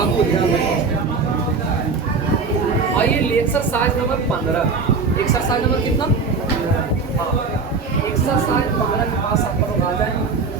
आपको ध्यान रखना। आइए एक्सरसाइज नंबर 15। एक्सरसाइज नंबर कितना? हाँ, एक्सरसाइज 15 के पास आप लोग आ जाए।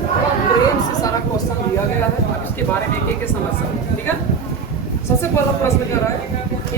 थोड़ा प्रेम से सारा क्वेश्चन दिया गया है, आप इसके बारे में एक समझ सकते, ठीक है। सबसे पहला प्रश्न क्या रहा है,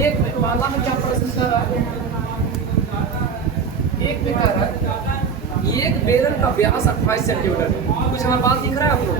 एक माला में क्या प्रश्न कर रहा है, एक में कह रहा है एक बेलन का व्यास 28 सेंटीमीटर है। कुछ हमारा बात दिख रहा है आप लोग?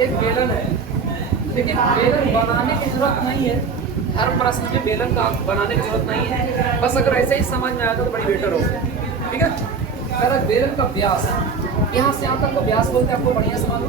एक बेलन है, लेकिन बेलन बनाने की जरूरत नहीं है। हर प्रश्न में बेलन का बनाने की जरूरत नहीं है, बस अगर ऐसे ही समझ में आया तो बड़ी बेटर हो, ठीक है। पहला बेलन का व्यास, यहाँ से यहाँ तक को व्यास बोलते हैं, आपको बढ़िया समझ।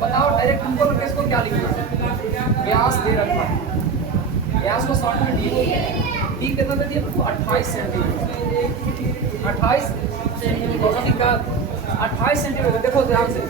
बताओ डायरेक्ट हमको लोग इसको क्या लिखना है? व्यास दे रखा है, व्यास को शॉर्ट में डी बोलते हैं। डी कितना दे दिया? 28 सेंटीमीटर। 28 centimetre, 28 centimetre. देखो ध्यान से,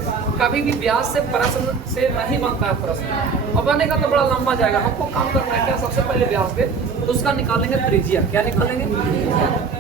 कभी भी व्यास से प्रश्न से नहीं बनता है प्रश्न, और बनेगा तो बड़ा लंबा जाएगा। हमको काम करना है क्या, सबसे पहले व्यास पे तो उसका निकालेंगे त्रिज्या। क्या निकालेंगे?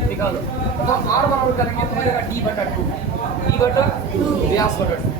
निकालो तो आर बराबर करेंगे तो मिलेगा डी बटा 2, डी बटा व्यास बटा 2।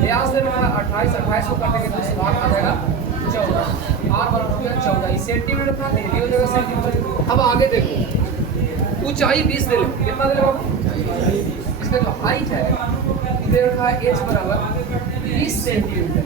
व्यास दे रहा है 28, 28 को काटेंगे तो उससे भाग आ जाएगा 14। आर बराबर हो गया 14। सेंटीमीटर था, ये हो जाएगा सेंटीमीटर। अब आगे देखो, ऊंचाई 20 दे ले, कितना दे ले बाबू? इसका जो हाइट है दे रखा है एच बराबर 20 सेंटीमीटर।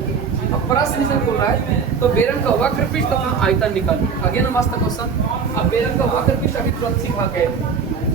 अब प्रश्न से बोल रहा है तो बेलन का वक्र पृष्ठ तथा आयतन निकाल। आगे ना मस्त क्वेश्चन। अब बेलन का वक्र पृष्ठ अभी तुरंत सिखा के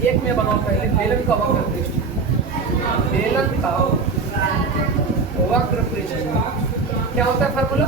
एक में बनाओ। पहले बेलन का वक्र पृष्ठ, बेलन का वक्र पृष्ठ क्या होता है फार्मूला?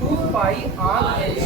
2 पाई आर एच।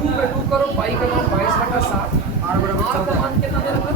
2 पे 2 करो, पाई का मान 22/7, आर बराबर आर का मान कितना दे रखा?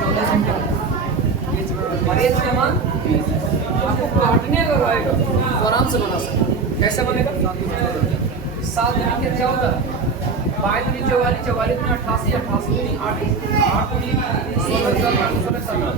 14 सेंटीमीटर। और एच का मान आपको काटने अगर आएगा तो आराम से बना सकते। कैसे बनेगा? 7 दूनी के 14, 22 दूनी 44, 44 दूनी 88, 88 दूनी 8, 8 दूनी 16, 16, 17,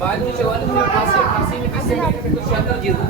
22 दूनी 44 दूनी 88, 88 में 20 सेंटीमीटर तो 76 जीरो।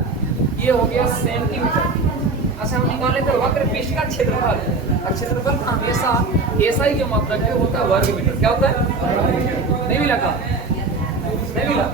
ये हो गया सेंटीमीटर। अच्छा, हम निकाले थे वक्र पृष्ठ का क्षेत्रफल। क्षेत्रफल हमेशा एसआई के मात्रा में होता है वर्ग मीटर। क्या होता है? नहीं मिला का? नहीं मिला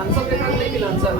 आंसर? देखा नहीं मिला आंसर।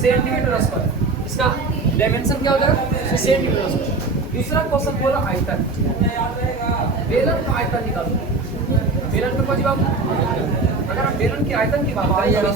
सेंटीमीटर स्क्वायर, इसका डायमेंशन क्या हो जाएगा? Centimetre square. दूसरा क्वेश्चन बोला आयतन। बेलन का आयतन निकालो। बेलन का जवाब, अगर हम बेलन के आयतन की बात करें पाई आर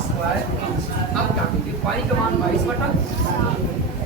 स्क्वायर इंच। अब क्या कीजिए, पाई का मान 22/,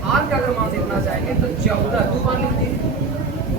आर का अगर मान देखना चाहेंगे तो 14, 2 मान लिख दीजिए।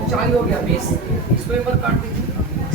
ऊंचाई हो गया 20, इसको एक बार काट दीजिए,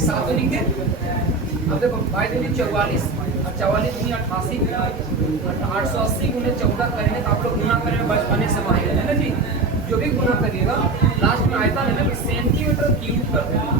7 लिख दे। अब देखो 22 दूनी 44 और 44 दूनी 88, 880 गुने 14 करेंगे तो आप लोग गुना करेंगे 22 बने से मानेंगे, है ना जी। जो भी गुना करिएगा लास्ट में आयतन है ना सेंटीमीटर क्यूब कर देना।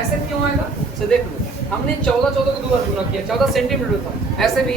ऐसे क्यों आएगा? तो देख लो, हमने 14 को 2 बार गुना किया, 14 सेंटीमीटर था। ऐसे भी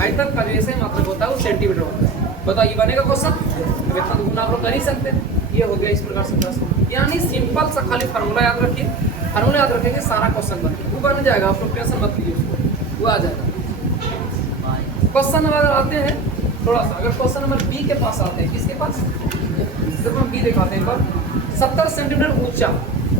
आयतन का जैसे मात्रक होता है वो सेंटीमीटर होता है। बताइए बनेगा क्वेश्चन? अब इतना तो गुना आप लोग कर ही सकते हैं। ये हो गया इस प्रकार से प्रश्न, यानी सिंपल सा खाली फार्मूला याद रखिए। फार्मूला याद रखेंगे सारा क्वेश्चन वो बन जाएगा। आप लोग टेंशन मत लीजिए, उसको वो आ जाएगा। क्वेश्चन नंबर आते हैं थोड़ा सा, अगर क्वेश्चन नंबर बी के पास आते हैं, किसके पास? जब हम बी दिखाते हैं पर 70 सेंटीमीटर ऊंचा।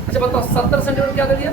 अच्छा बताओ 70 सेंटीमीटर क्या दे दिया?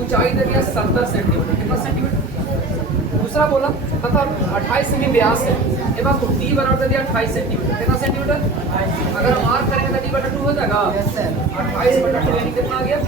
ऊंचाई दे दिया 70 सेंटीमीटर। कितना सेंटीमीटर? दूसरा बोला तथा 28 सेमी व्यास है। ये बात को डी बराबर दे दिया 28 सेंटीमीटर। कितना सेंटीमीटर? अगर हम आर करेंगे तो डी बटा 2 हो जाएगा। 28/2 यानी कितना आ गया?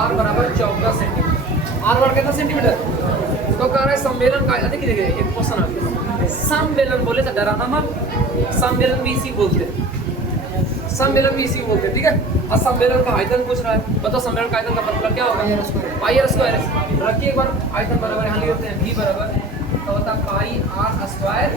आर बराबर 14 सेंटीमीटर। आर बराबर कितना सेंटीमीटर? तो कह रहा है सम्मेलन का, देखिए देखिए एक क्वेश्चन आ गया। सम्मेलन बोले तो डराना मत, सम्मेलन भी इसी बोलते हैं, सम्मेलन भी इसी बोलते हैं, ठीक है। और सम्मेलन का आयतन पूछ रहा है, बताओ सम्मेलन का आयतन का मतलब क्या होगा? पाई आर स्क्वायर। रखिए एक बार आयतन बराबर यहाँ लिखते हैं बी बराबर तो होता पाई आर स्क्वायर।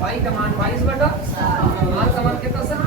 पाई का मान 22/, आर का मान कितना सर?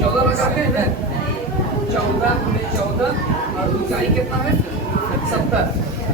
14 लगाते हैं। 14 गुने 14 और ऊंचाई कितना है? 70।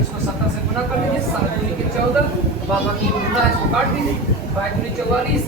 इसको 70 से गुना कर लीजिए, 7 गुने के 14, बाकी गुना इसको काट दीजिए। 22 गुने 44,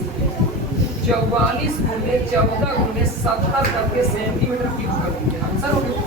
44 गुने 14 गुने 70 करके सेंटीमीटर क्यूब कर दीजिए, आंसर हो गया।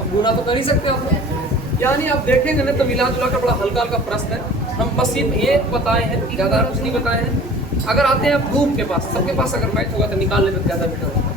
अब गुना तो कर ही सकते हो आप, यानी आप देखेंगे ना तो मिला जुला का बड़ा हल्का हल्का प्रश्न है। हम बस सिर्फ ये बताए हैं, ज़्यादा कुछ नहीं बताए हैं। अगर आते हैं आप धूप के पास, सबके पास अगर मैच होगा तो निकाल लेते ज़्यादा बेटर होगा।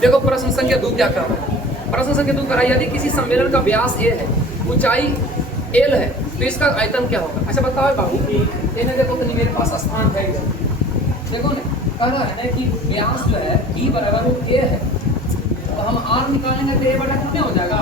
देखो प्रश्न संख्या 2 क्या कर रहा है? प्रश्न संख्या 2 कराई, यदि किसी सम्मेलन का व्यास ए है, ऊंचाई एल है तो इसका आयतन क्या होगा? अच्छा बताओ बाबू, इन्हें देखो तो नहीं मेरे पास स्थान है इधर, देखो ना कह रहा है ना कि व्यास जो है d बराबर ए है, तो हम r निकालेंगे तो a बटा 2 क्या हो जाएगा?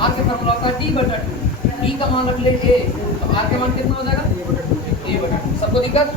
r के फॉर्मूला होता है d बटा 2, d का मान रख ले a, तो r के मान कितना हो जाएगा? a बटा 2। सबको दिक्कत?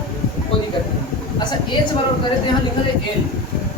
कोई दिक्कत नहीं। अच्छा h बराबर करें तो यहाँ लिखा है l,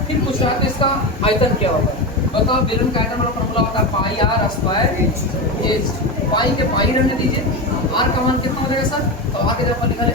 फिर पूछ रहा है तो इसका आयतन क्या होगा? बताओ, बेलन का आयतन वाला फॉर्मूला होता है पाई r स्क्वायर h, पाई के पाई रहने दीजिए, r का मान कितना हो जाएगा सर? तो r के जगह पर लिखा है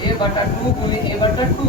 a बटा 2 गुणे a बटा 2,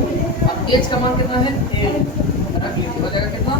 और h का मान कितना है? l रख लीजिए, हो जाएगा कितना?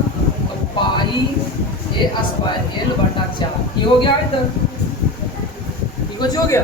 तो पाई a स्क्वायर l बटा 4, ये हो गया आयतन। ठीक हो गया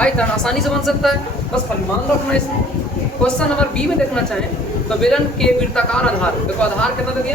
आयतन, आसानी से बन सकता है, बस परिमाण रखना है इसमें। क्वेश्चन नंबर बी में देखना चाहें तो बेलन के वृत्ताकार आधार, देखो आधार कितना लगे?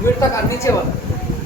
वृत्ताकार नीचे वाला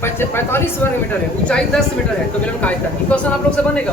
45 वर्ग मीटर है, ऊंचाई 10 मीटर है, तो बेलन का आयतन। ये क्वेश्चन आप लोग से बनेगा,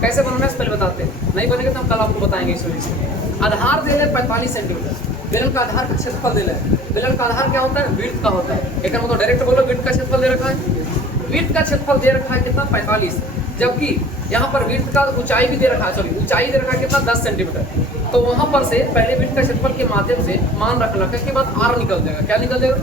कैसे बनाना है पहले बताते हैं, नहीं बनेगा तो हम कल आपको बताएंगे इस वजह से। आधार दे रहे 45 सेंटीमीटर, बेलन का आधार का क्षेत्रफल दे रहे हैं। बेलन का आधार क्या होता है? वृत्त का होता है, एक मतलब डायरेक्ट बोलो वृत्त का क्षेत्रफल दे रखा है, वृत्त का क्षेत्रफल दे रखा है कितना? 45, जबकि यहाँ पर वृत्त का ऊंचाई भी दे रखा है, सॉरी ऊंचाई दे रखा है कितना? 10 सेंटीमीटर। तो वहाँ पर से पहले वृत्त का क्षेत्रफल के माध्यम से मान रख रखा है, इसके बाद r निकल जाएगा। क्या निकल जाएगा?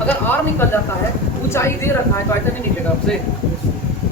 अगर r निकल जाता है, ऊंचाई दे रखा है, तो आयतन नहीं निकलेगा आपसे,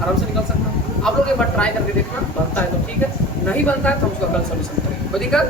आराम से निकल सकता है। आप लोग एक बार ट्राई करके देखना, बनता है तो ठीक है, नहीं बनता है तो हम उसका कल सोल्यूशन करेंगे। कोई दिक्कत?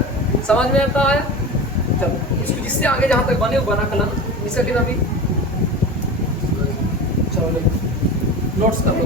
समझ में आता है? चलो इसको जिससे आगे जहाँ तक बने वो बना कर लाना, इसका कितना भी चलो नोट्स कर लो।